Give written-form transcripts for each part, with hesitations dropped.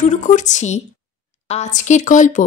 শুরু করছি আজকের গল্প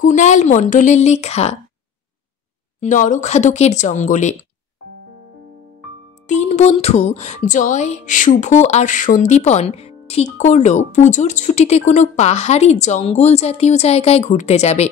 কুনাল মণ্ডলের লেখা নরখাদকের জঙ্গলে। তিন বন্ধু জয়, শুভ আর সন্দীপন ঠিক করলো পুজোর ছুটিতে কোনো পাহাড়ি জঙ্গল জাতীয় জায়গায় ঘুরতে যাবে।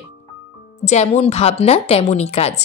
যেমন ভাবনা তেমনই কাজ।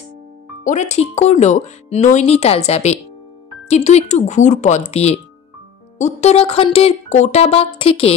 ওরা ঠিক করলো নৈনিতাল যাবে, কিন্তু একটু ঘুর পথ দিয়ে। উত্তরাখণ্ডের কোটাবাগ থেকে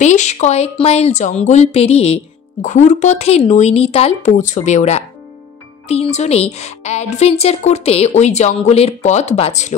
বেশ কয়েক মাইল জঙ্গল পেরিয়ে ঘুরপথে নৈনিতাল পৌঁছবে ওরা। তিনজনেই অ্যাডভেঞ্চার করতে ওই জঙ্গলের পথ বাছল।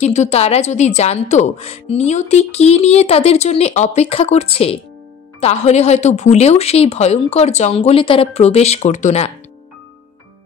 কিন্তু তারা যদি জানতো নিয়তি কি নিয়ে তাদের জন্য অপেক্ষা করছে, তাহলে হয়তো ভুলেও সেই ভয়ঙ্কর জঙ্গলে তারা প্রবেশ করতো না।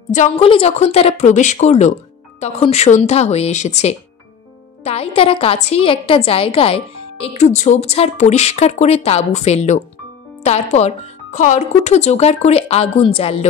জঙ্গলে যখন তারা প্রবেশ করলো তখন সন্ধ্যা হয়ে এসেছে। তাই তারা কাছেই একটা জায়গায় একটু ঝোপঝাড় পরিষ্কার করে তাঁবু ফেলল। তারপর খড়কুটো জোগাড় করে আগুন জ্বালল।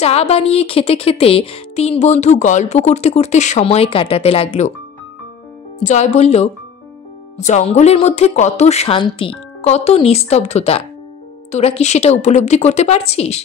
চা বানিয়ে খেতে খেতে তিন বন্ধু গল্প করতে করতে সময় কাটাতে লাগলো। জয় বলল, জঙ্গলের মধ্যে কত শান্তি, কত নিস্তব্ধতা, তোরা কি সেটা উপলব্ধি করতে পারছিস?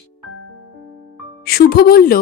শুভ বলল,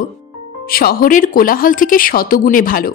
শহরের কোলাহল থেকে শতগুণে ভালো।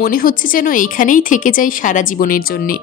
মনে হচ্ছে যেন এইখানেই থেকে যাই সারা জীবনের জন্যে।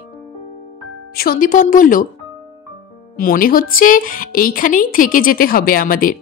সন্দীপন বলল, মনে হচ্ছে এইখানেই থেকে যেতে হবে আমাদের,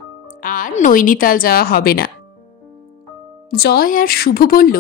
আর নৈনিতাল যাওয়া হবে না। জয় আর শুভ বলল,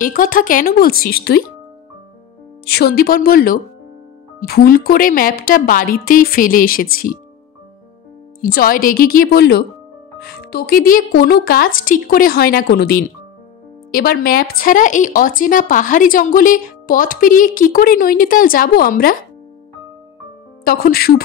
এ কথা কেন বলছিস তুই? সন্দীপন বলল, ভুল করে ম্যাপটা বাড়িতেই ফেলে এসেছি। জয় রেগে গিয়ে বলল, তোকে দিয়ে কোনো কাজ ঠিক করে হয় না কোনোদিন। এবার ম্যাপ ছাড়া এই অচেনা পাহাড়ি জঙ্গলে পথ পেরিয়ে কি করে নৈনিতাল যাব আমরা? তখন শুভ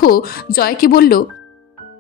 জয়কে বলল,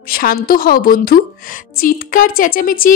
শান্ত হও বন্ধু, চিৎকার চেঁচামেচি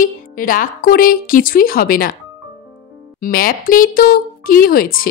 রাগ করে কিছুই হবে না। ম্যাপ নেই তো কি হয়েছে,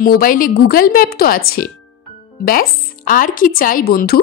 মোবাইলে গুগল ম্যাপ তো আছে, ব্যাস আর কি চাই বন্ধু।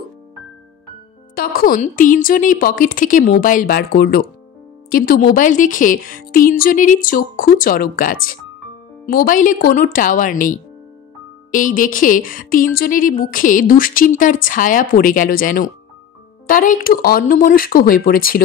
তখন তিনজনেই পকেট থেকে মোবাইল বার করলো, কিন্তু মোবাইল দেখে তিনজনেরই চক্ষু চড়ক গাছ। মোবাইলে কোনো টাওয়ার নেই। এই দেখে তিনজনেরই মুখে দুশ্চিন্তার ছায়া পড়ে গেল যেন। তারা একটু অন্যমনস্ক হয়ে পড়েছিল।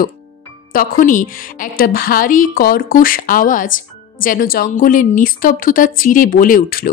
তখনই একটা ভারী কর্কশ আওয়াজ যেন জঙ্গলের নিস্তব্ধতা চিরে বলে উঠল,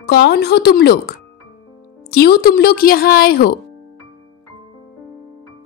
কौन हो तुम लोग? क्यों तुम लोग यहाँ आए हो?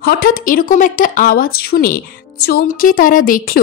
হঠাৎ এরকম একটা আওয়াজ শুনে চমকে তারা দেখল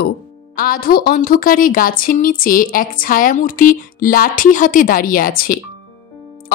আধো অন্ধকারে গাছের নিচে এক ছায়ামূর্তি লাঠি হাতে দাঁড়িয়ে আছে।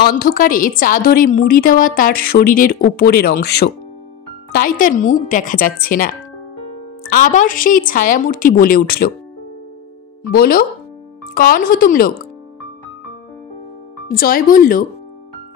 অন্ধকারে চাদরে মুড়ি দেওয়া তার শরীরের ওপরের অংশ, তাই তার মুখ দেখা যাচ্ছে না। আবার সেই ছায়ামূর্তি বলে উঠল, বলো, কौन हो तुम लोग? জয় বলল,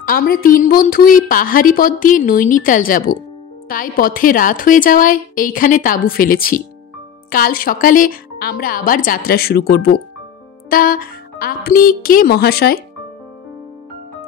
আমরা তিন বন্ধু এই পাহাড়ি পথ দিয়ে নৈনিতাল যাব, তাই পথে রাত হয়ে যাওয়ায় এইখানে তাঁবু ফেলেছি। কাল সকালে আমরা আবার যাত্রা শুরু করব। তা আপনি কে মহাশয়?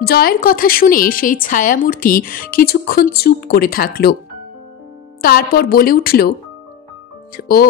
জয়ের কথা শুনে সেই ছায়ামূর্তি কিছুক্ষণ চুপ করে থাকল। তারপর বলে উঠল, ও,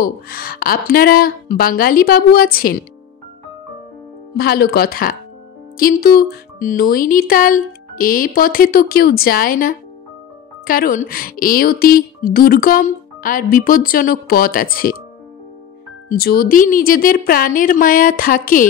আপনারা বাঙালি বাবু আছেন? ভালো কথা, কিন্তু নৈনিতাল এ পথে তো কেউ যায় না, কারণ এ অতি দুর্গম আর বিপজ্জনক পথ আছে। যদি নিজেদের প্রাণের মায়া থাকে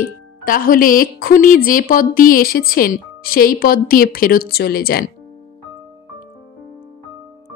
তাহলে এক্ষুনি যে পথ দিয়ে এসেছেন সেই পথ দিয়ে ফেরত চলে যান।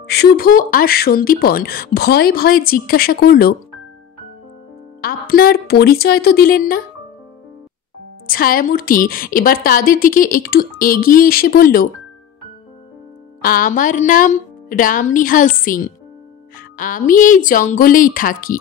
শুভ আর সন্দীপন ভয়ে ভয়ে জিজ্ঞাসা করল, আপনার পরিচয় তো দিলেন না? ছায়ামূর্তি এবার তাদের দিকে একটু এগিয়ে এসে বলল, আমার নাম রামনিহাল সিং। আমি এই জঙ্গলেই থাকি।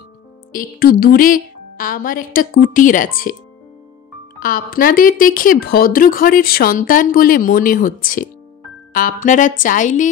একটু দূরে আমার একটা কুটির আছে। আপনাদের দেখে ভদ্র ঘরের সন্তান বলে মনে হচ্ছে। আপনারা চাইলে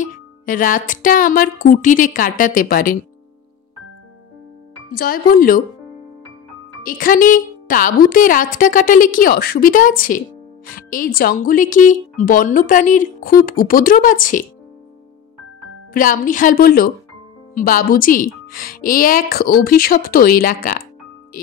রাতটা আমার কুটিরে কাটাতে পারেন। জয় বলল, এখানে তাঁবুতে রাতটা কাটালে কি অসুবিধা আছে? এই জঙ্গলে কি বন্যপ্রাণীর খুব উপদ্রব আছে? রামনিহাল বলল, বাবুজি, এ এক অভিশপ্ত এলাকা।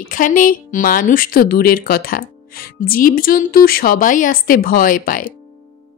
এখানে মানুষ তো দূরের কথা, জীবজন্তু সবাই আসতে ভয় পায়।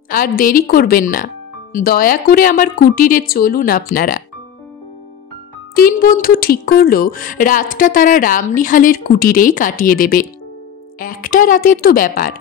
আর দেরি করবেন না, দয়া করে আমার কুটিরে চলুন আপনারা। তিন বন্ধু ঠিক করলো রাতটা তারা রামনিহালের কুটিরেই কাটিয়ে দেবে। একটা রাতের তো ব্যাপার,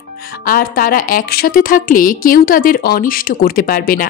আর তারা একসাথে থাকলে কেউ তাদের অনিষ্ট করতে পারবে না।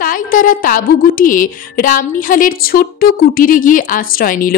তাই তারা তাঁবু গুটিয়ে রামনিহালের ছোট্ট কুটিরে গিয়ে আশ্রয় নিল।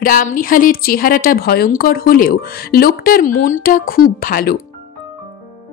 রামনিহালের চেহারাটা ভয়ঙ্কর হলেও লোকটার মনটা খুব ভালো।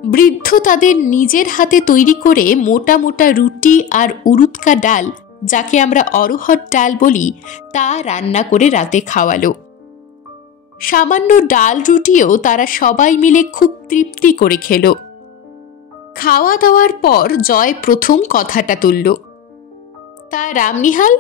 বৃদ্ধ তাদের নিজের হাতে তৈরি করে মোটা মোটা রুটি আর উরুৎকা ডাল, যাকে আমরা অরহর ডাল বলি, তা রান্না করে রাতে খাওয়ালো। সামান্য ডাল রুটিও তারা সবাই মিলে খুব তৃপ্তি করে খেল। খাওয়া দাওয়ার পর জয় প্রথম কথাটা তুলল। তা রামনিহাল,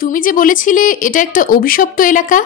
তুমি যে বলেছিলে এটা একটা অভিশপ্ত এলাকা,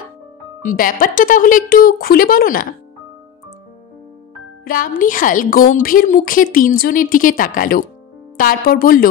ব্যাপারটা তাহলে একটু খুলে বলো না। রামনিহাল গম্ভীর মুখে তিনজনের দিকে তাকালো, তারপর বলল,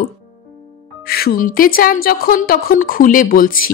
শুনতে চান যখন তখন খুলে বলছি,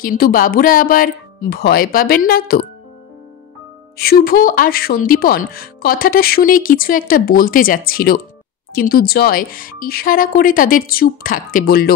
কিন্তু বাবুরা আবার ভয় পাবেন না তো? শুভ আর সন্দীপন কথাটা শুনে কিছু একটা বলতে যাচ্ছিল, কিন্তু জয় ইশারা করে তাদের চুপ থাকতে বলল।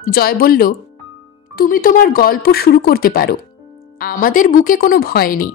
জয় বলল, তুমি তোমার গল্প শুরু করতে পারো, আমাদের বুকে কোনো ভয় নেই।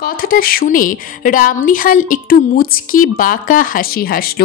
কথাটা শুনে রামনিহাল একটু মুচকি বাঁকা হাসি হাসল,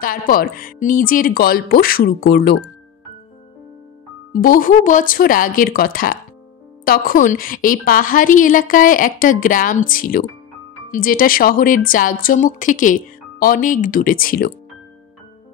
তারপর নিজের গল্প শুরু করল। বহু বছর আগের কথা। তখন এই পাহাড়ি এলাকায় একটা গ্রাম ছিল, যেটা শহরের জাঁকজমক থেকে অনেক দূরে ছিল।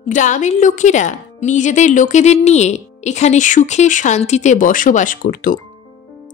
গ্রামের লোকেরা নিজেদের লোকেদের নিয়ে এখানে সুখে শান্তিতে বসবাস করত।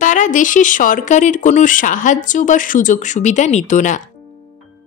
তারা দেশের সরকারের কোনো সাহায্য বা সুযোগ সুবিধা নিত না।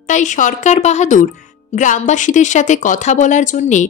তাই সরকার বাহাদুর গ্রামবাসীদের সাথে কথা বলার জন্যে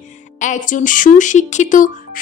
একজন সুশিক্ষিত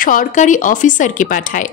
সরকারি অফিসারকে পাঠায়।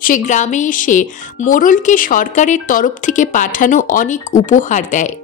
সে গ্রামে এসে মোড়লকে সরকারের তরফ থেকে পাঠানো অনেক উপহার দেয়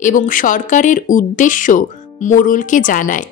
এবং সরকারের উদ্দেশ্য মোড়লকে জানায়।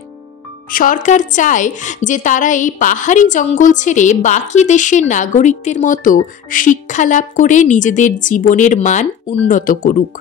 সরকার চায় যে তারা এই পাহাড়ি জঙ্গল ছেড়ে বাকি দেশের নাগরিকদের মতো শিক্ষা লাভ করে নিজেদের জীবনের মান উন্নত করুক।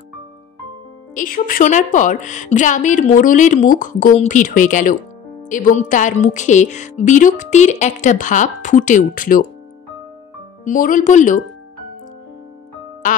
এসব শোনার পর গ্রামের মোড়লের মুখ গম্ভীর হয়ে গেল এবং তার মুখে বিরক্তির একটা ভাব ফুটে উঠল। মোড়ল বলল,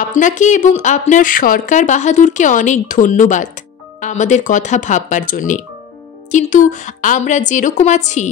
আপনাকে এবং আপনার সরকার বাহাদুরকে অনেক ধন্যবাদ আমাদের কথা ভাববার জন্যে, কিন্তু আমরা যেরকম আছি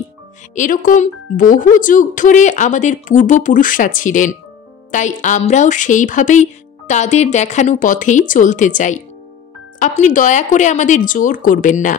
এরকম বহু যুগ ধরে আমাদের পূর্বপুরুষরা ছিলেন, তাই আমরাও সেইভাবেই তাদের দেখানো পথেই চলতে চাই। আপনি দয়া করে আমাদের জোর করবেন না।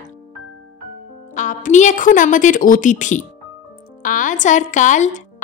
আপনি এখন আমাদের অতিথি, আজ আর কাল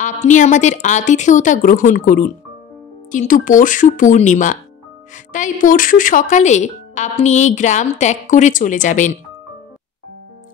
আপনি আমাদের আতিথেয়তা গ্রহণ করুন, কিন্তু পরশু পূর্ণিমা, তাই পরশু সকালে আপনি এই গ্রাম ত্যাগ করে চলে যাবেন।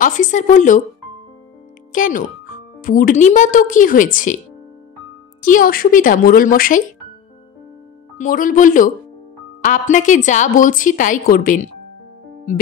অফিসার বলল, কেন, পূর্ণিমা তো কি হয়েছে, কি অসুবিধা মোড়ল মশাই? মোড়ল বলল, আপনাকে যা বলছি তাই করবেন,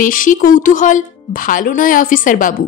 বেশি কৌতূহল ভালো নয় অফিসার বাবু।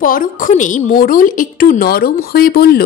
পরক্ষণেই মোড়ল একটু নরম হয়ে বলল,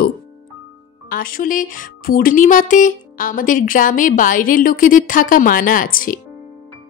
আসলে পূর্ণিমাতে আমাদের গ্রামে বাইরের লোকেদের থাকা মানা আছে,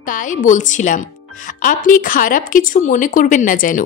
তাই বলছিলাম, আপনি খারাপ কিছু মনে করবেন না যেন।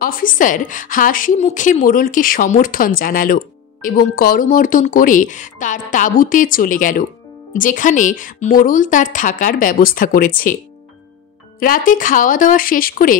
অফিসার হাসি মুখে মোড়লকে সমর্থন জানালো এবং করমর্দন করে তার তাঁবুতে চলে গেল, যেখানে মোড়ল তার থাকার ব্যবস্থা করেছে। রাতে খাওয়া দাওয়া শেষ করে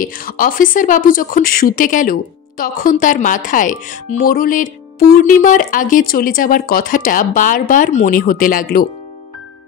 অফিসার বাবু যখন শুতে গেল, তখন তার মাথায় মোড়লের পূর্ণিমার আগে চলে যাবার কথাটা বারবার মনে হতে লাগলো।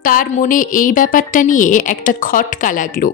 তার মনে এই ব্যাপারটা নিয়ে একটা খটকা লাগলো।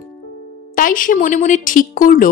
তাই সে মনে মনে ঠিক করল,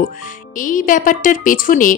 এই ব্যাপারটার পেছনে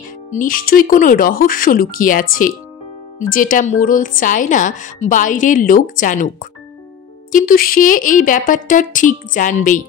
নিশ্চয়ই কোনো রহস্য লুকিয়ে আছে, যেটা মোড়ল চায় না বাইরের লোক জানুক, কিন্তু সে এই ব্যাপারটা ঠিক জানবেই।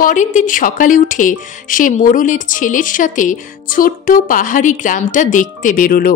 পরের দিন সকালে উঠে সে মোড়লের ছেলের সাথে ছোট্ট পাহাড়ি গ্রামটা দেখতে বেরোলো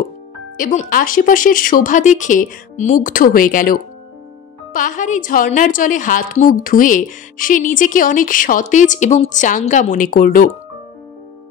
এবং আশেপাশের শোভা দেখে মুগ্ধ হয়ে গেল। পাহাড়ি ঝর্ণার জলে হাত মুখ ধুয়ে সে নিজেকে অনেক সতেজ এবং চাঙ্গা মনে করল।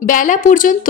বেলা পর্যন্ত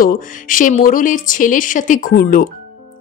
সে মোড়লের ছেলের সাথে ঘুরল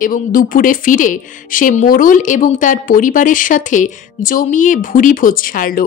এবং দুপুরে ফিরে সে মোড়ল এবং তার পরিবারের সাথে জমিয়ে ভুরিভোজ সারল।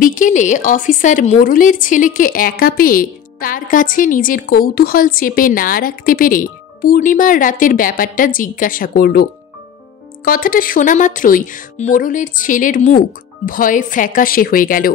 বিকেলে অফিসার মোরলের ছেলেকে একা পেয়ে তার কাছে নিজের কৌতূহল চেপে না রাখতে পেরে পূর্ণিমার রাতের ব্যাপারটা জিজ্ঞাসা করল। কথাটা শোনা মাত্রই মোরলের ছেলের মুখ ভয়ে ফ্যাকাশে হয়ে গেল।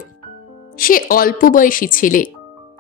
সে অল্প বয়সী ছেলে,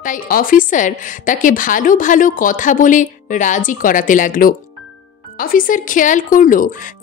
তাই অফিসার তাকে ভালো ভালো কথা বলে রাজি করাতে লাগলো। অফিসার খেয়াল করল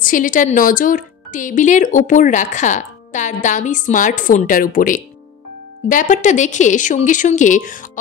ছেলেটার নজর টেবিলের ওপর রাখা তার দামি স্মার্টফোনটার উপরে। ব্যাপারটা দেখে সঙ্গে সঙ্গে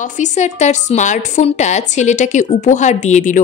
অফিসার তার স্মার্টফোনটা ছেলেটাকে উপহার দিয়ে দিল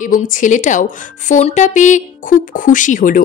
এবং ছেলেটাও ফোনটা পেয়ে খুব খুশি হলো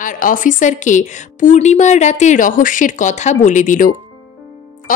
আর অফিসারকে পূর্ণিমার রাতের রহস্যের কথা বলে দিল।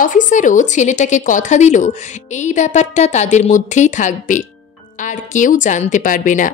অফিসারও ছেলেটাকে কথা দিল এই ব্যাপারটা তাদের মধ্যেই থাকবে, আর কেউ জানতে পারবে না।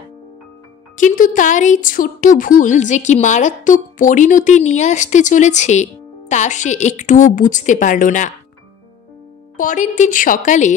কিন্তু তার এই ছোট্ট ভুল যে কি মারাত্মক পরিণতি নিয়ে আসতে চলেছে তা সে একটুও বুঝতে পারল না। পরের দিন সকালে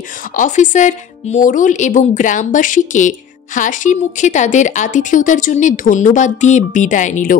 অফিসার মোরল এবং গ্রামবাসীকে হাসি মুখে তাদের আতিথেয়তার জন্য ধন্যবাদ দিয়ে বিদায় নিল।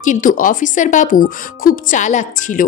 কিন্তু অফিসার বাবু খুব চালাক ছিল।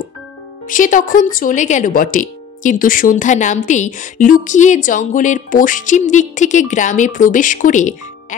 সে তখন চলে গেল বটে, কিন্তু সন্ধ্যা নামতেই লুকিয়ে জঙ্গলের পশ্চিম দিক থেকে গ্রামে প্রবেশ করে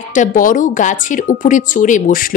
একটা বড় গাছের উপরে চড়ে বসল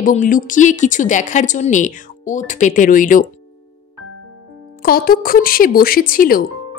এবং লুকিয়ে কিছু দেখার জন্যে ওত পেতে রইল। কতক্ষণ সে বসেছিল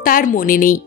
তার মনে নেই,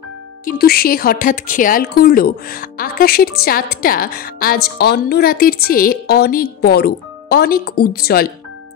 কিন্তু সে হঠাৎ খেয়াল করল আকাশের চাঁদটা আজ অন্য রাতের চেয়ে অনেক বড়, অনেক উজ্জ্বল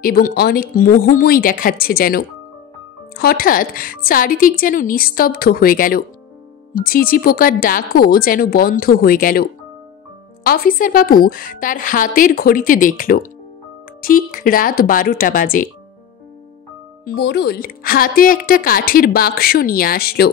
এবং অনেক মোহময়ী দেখাচ্ছে যেন। হঠাৎ চারিদিক যেন নিস্তব্ধ হয়ে গেল, ঝিঝি পোকার ডাকও যেন বন্ধ হয়ে গেল। অফিসার বাবু তার হাতের ঘড়িতে দেখল ঠিক রাত 12টা বাজে। মোরল হাতে একটা কাঠের বাক্স নিয়ে আসলো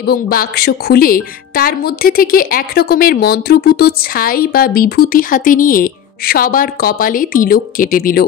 এবং বাক্স খুলে তার মধ্যে থেকে এক রকমের মন্ত্রপুত ছাই বা বিভূতি হাতে নিয়ে সবার কপালে তিলক কেটে দিল।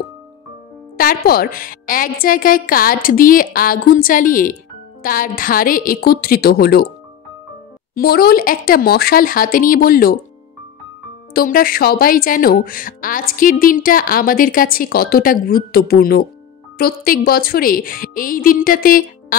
তারপর এক জায়গায় কাঠ দিয়ে আগুন জ্বালিয়ে তার ধারে একত্রিত হলো। মোরল একটা মশাল হাতে নিয়ে বলল, তোমরা সবাই জানো আজকের দিনটা আমাদের কাছে কতটা গুরুত্বপূর্ণ। প্রত্যেক বছরে এই দিনটাতে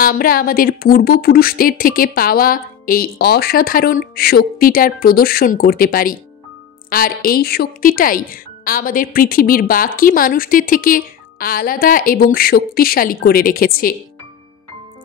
আমরা আমাদের পূর্বপুরুষদের থেকে পাওয়া এই অসাধারণ শক্তিটার প্রদর্শন করতে পারি, আর এই শক্তিটাই আমাদের পৃথিবীর বাকি মানুষদের থেকে আলাদা এবং শক্তিশালী করে রেখেছে।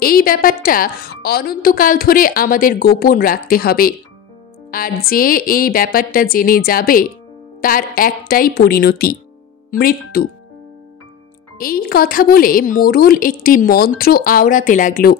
এই ব্যাপারটা অনন্তকাল ধরে আমাদের গোপন রাখতে হবে, আর যে এই ব্যাপারটা জেনে যাবে তার একটাই পরিণতি, মৃত্যু। এই কথা বলে মোরল একটি মন্ত্র আওড়াতে লাগলো।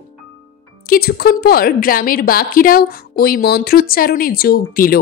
কিছুক্ষণ পর গ্রামের বাকিরাও ওই মন্ত্রোচ্চারণে যোগ দিল।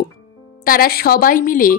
তারা সবাই মিলে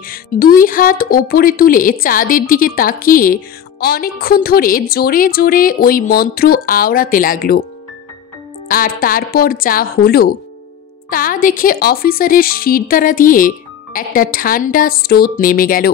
2 হাত ওপরে তুলে চাঁদের দিকে তাকিয়ে অনেকক্ষণ ধরে জোরে জোরে ওই মন্ত্র আওড়াতে লাগলো। আর তারপর যা হলো তা দেখে অফিসারের শিরদাঁড়া দিয়ে একটা ঠান্ডা স্রোত নেমে গেল।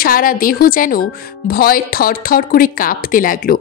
সারা দেহ যেন ভয় থরথর করে কাঁপতে লাগলো।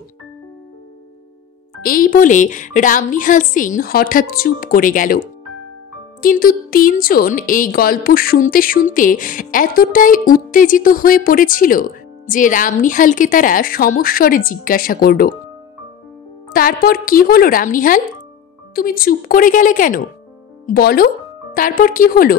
এই বলে রামনিহাল সিং হঠাৎ চুপ করে গেল। কিন্তু 3 জন এই গল্প শুনতে শুনতে এতটাই উত্তেজিত হয়ে পড়েছিল যে রামনিহালকে তারা সমস্বরে জিজ্ঞাসা করল, তারপর কি হলো রামনিহাল? তুমি চুপ করে গেলে কেন? বলো, তারপর কি হলো?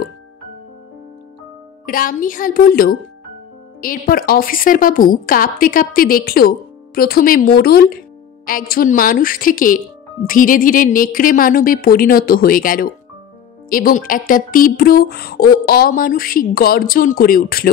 রামনিহাল বলল, এরপর অফিসার বাবু কাঁপতে কাঁপতে দেখল প্রথমে মোরল একজন মানুষ থেকে ধীরে ধীরে নেকড়ে মানবে পরিণত হয়ে গেল এবং একটা তীব্র ও অমানুষিক গর্জন করে উঠল।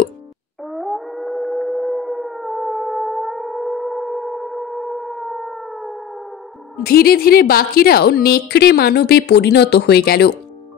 ধীরে ধীরে বাকিরাও নেকড়ে মানবে পরিণত হয়ে গেল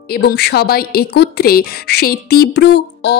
এবং সবাই একত্রে সেই তীব্র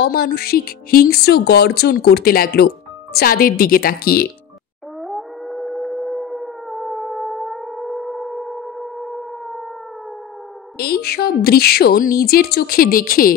অমানুষিক হিংস্র গর্জন করতে লাগলো চাঁদের দিকে তাকিয়ে। এই সব দৃশ্য নিজের চোখে দেখে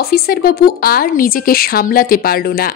অফিসার বাবু আর নিজেকে সামলাতে পারল না।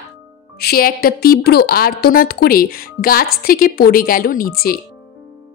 সে একটা তীব্র আর্তনাদ করে গাছ থেকে পড়ে গেল নিচে।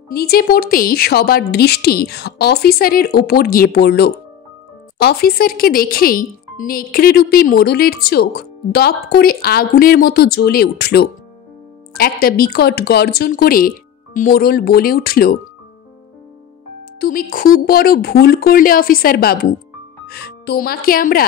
নিচে পড়তেই সবার দৃষ্টি অফিসারের ওপর গিয়ে পড়ল। অফিসারকে দেখেই নেকড়েরূপী মোরলের চোখ দপ করে আগুনের মতো জ্বলে উঠল। একটা বিকট গর্জন করে মোরল বলে উঠল, তুমি খুব বড় ভুল করলে অফিসার বাবু। তোমাকে আমরা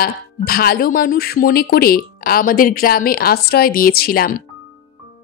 ভালো মানুষ মনে করে আমাদের গ্রামে আশ্রয় দিয়েছিলাম,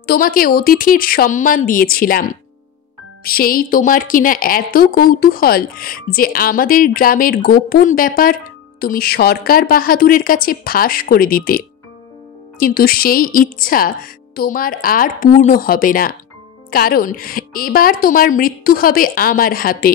তোমাকে অতিথির সম্মান দিয়েছিলাম। সেই তোমার কিনা এত কৌতূহল যে আমাদের গ্রামের গোপন ব্যাপার তুমি সরকার বাহাদুরের কাছে ফাঁস করে দিতে। কিন্তু সেই ইচ্ছা তোমার আর পূর্ণ হবে না, কারণ এবার তোমার মৃত্যু হবে আমার হাতে।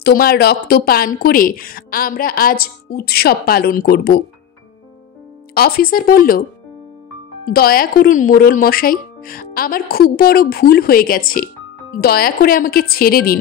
তোমার রক্ত পান করে আমরা আজ উৎসব পালন করব। অফিসার বলল, দয়া করুন মোড়ল মশাই, আমার খুব বড় ভুল হয়ে গেছে, দয়া করে আমাকে ছেড়ে দিন।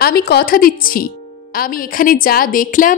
আমি কথা দিচ্ছি, আমি এখানে যা দেখলাম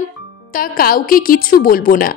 তা কাউকে কিছু বলবো না।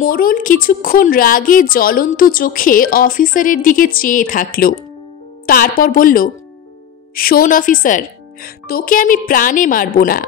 মোড়ল কিছুক্ষণ রাগে জ্বলন্ত চোখে অফিসারের দিকে চেয়ে থাকলো। তারপর বলল, শোন অফিসার, তোকে আমি প্রাণে মারব না,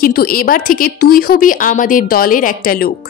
কিন্তু এবার থেকে তুই হবি আমাদের দলের একটা লোক।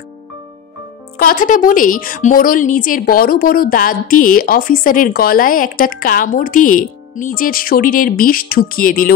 কথাটা বলেই মোড়ল নিজের বড় বড় দাঁত দিয়ে অফিসারের গলায় একটা কামড় দিয়ে নিজের শরীরের বিষ ঢুকিয়ে দিল।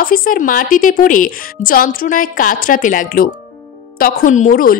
অফিসার মাটিতে পড়ে যন্ত্রণায় কাতরাতে লাগলো। তখন মোড়ল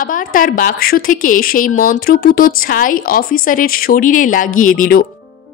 আবার তার বাক্স থেকে সেই মন্ত্রপুত ছাই অফিসারের শরীরে লাগিয়ে দিল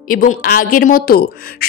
এবং আগের মতো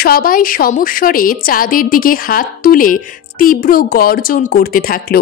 সবাই সমস্বরে চাঁদের দিকে হাত তুলে তীব্র গর্জন করতে থাকলো।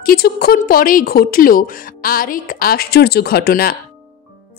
কিছুক্ষণ পরেই ঘটল আরেক আশ্চর্য ঘটনা।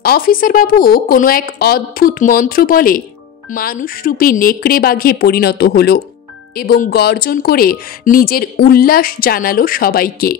অফিসার বাবুও কোনো এক অদ্ভুত মন্ত্র বলে মানুষরূপী নেকড়ে বাঘে পরিণত হলো এবং গর্জন করে নিজের উল্লাস জানালো সবাইকে।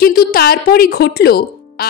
কিন্তু তারপরই ঘটল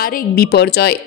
আরেক বিপর্যয়।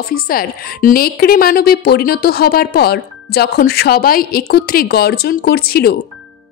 অফিসার নেকড়ে মানবে পরিণত হবার পর যখন সবাই একত্রে গর্জন করছিল,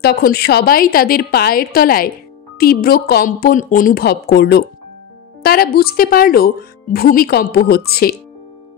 তখন সবাই তাদের পায়ের তলায় তীব্র কম্পন অনুভব করল। তারা বুঝতে পারল ভূমিকম্প হচ্ছে,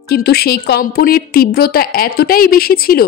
কিন্তু সেই কম্পনের তীব্রতা এতটাই বেশি ছিল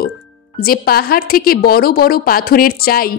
যে পাহাড় থেকে বড় বড় পাথরের চাই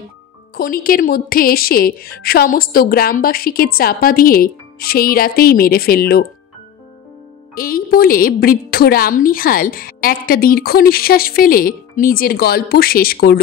ক্ষণিকের মধ্যে এসে সমস্ত গ্রামবাসীকে চাপা দিয়ে সেই রাতেই মেরে ফেলল। এই বলে বৃদ্ধ রামনিহাল একটা দীর্ঘ নিঃশ্বাস ফেলে নিজের গল্প শেষ করল।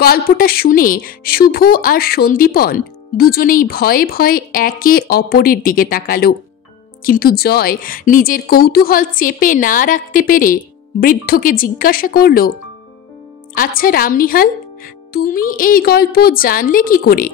গল্পটা শুনে শুভ আর সন্দীপন দুজনেই ভয়ে ভয়ে একে অপরের দিকে তাকালো। কিন্তু জয় নিজের কৌতূহল চেপে না রাখতে পেরে বৃদ্ধকে জিজ্ঞাসা করল, আচ্ছা রামনিহাল, তুমি এই গল্প জানলে কি করে?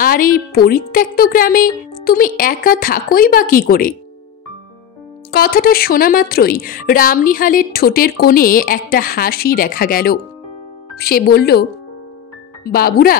আর এই পরিত্যক্ত গ্রামে তুমি একা থাকোই বা কি করে? কথাটা শোনা মাত্রই রামনিহালের ঠোঁটের কোণে একটা হাসি দেখা গেল। সে বলল, বাবুরা,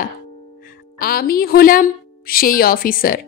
আমি হলাম সেই অফিসার।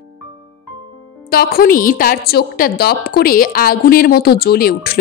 তখনই তার চোখটা দপ করে আগুনের মতো জ্বলে উঠল,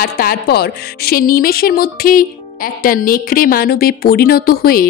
আর তারপর সে নিমেষের মধ্যেই একটা নেকড়ে মানবে পরিণত হয়ে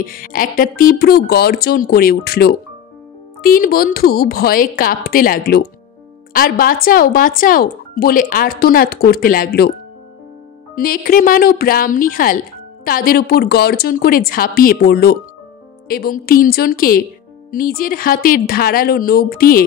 একটা তীব্র গর্জন করে উঠল। তিন বন্ধু ভয়ে কাঁপতে লাগলো আর বাঁচাও বাঁচাও বলে আর্তনাদ করতে লাগলো। নেকড়ে মানব রামনিহাল তাদের উপর গর্জন করে ঝাঁপিয়ে পড়ল এবং তিনজনকে নিজের হাতের ধারালো নখ দিয়ে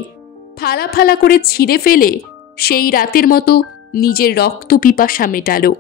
ফালা ফালা করে ছিঁড়ে ফেলে সেই রাতের মতো নিজের রক্ত পিপাসা মেটালো।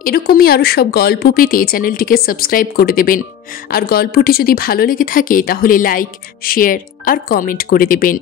এরকমই আরও সব গল্প পেতে চ্যানেলটিকে সাবস্ক্রাইব করে দেবেন, আর গল্পটি যদি ভালো লেগে থাকে তাহলে লাইক, শেয়ার আর কমেন্ট করে দেবেন।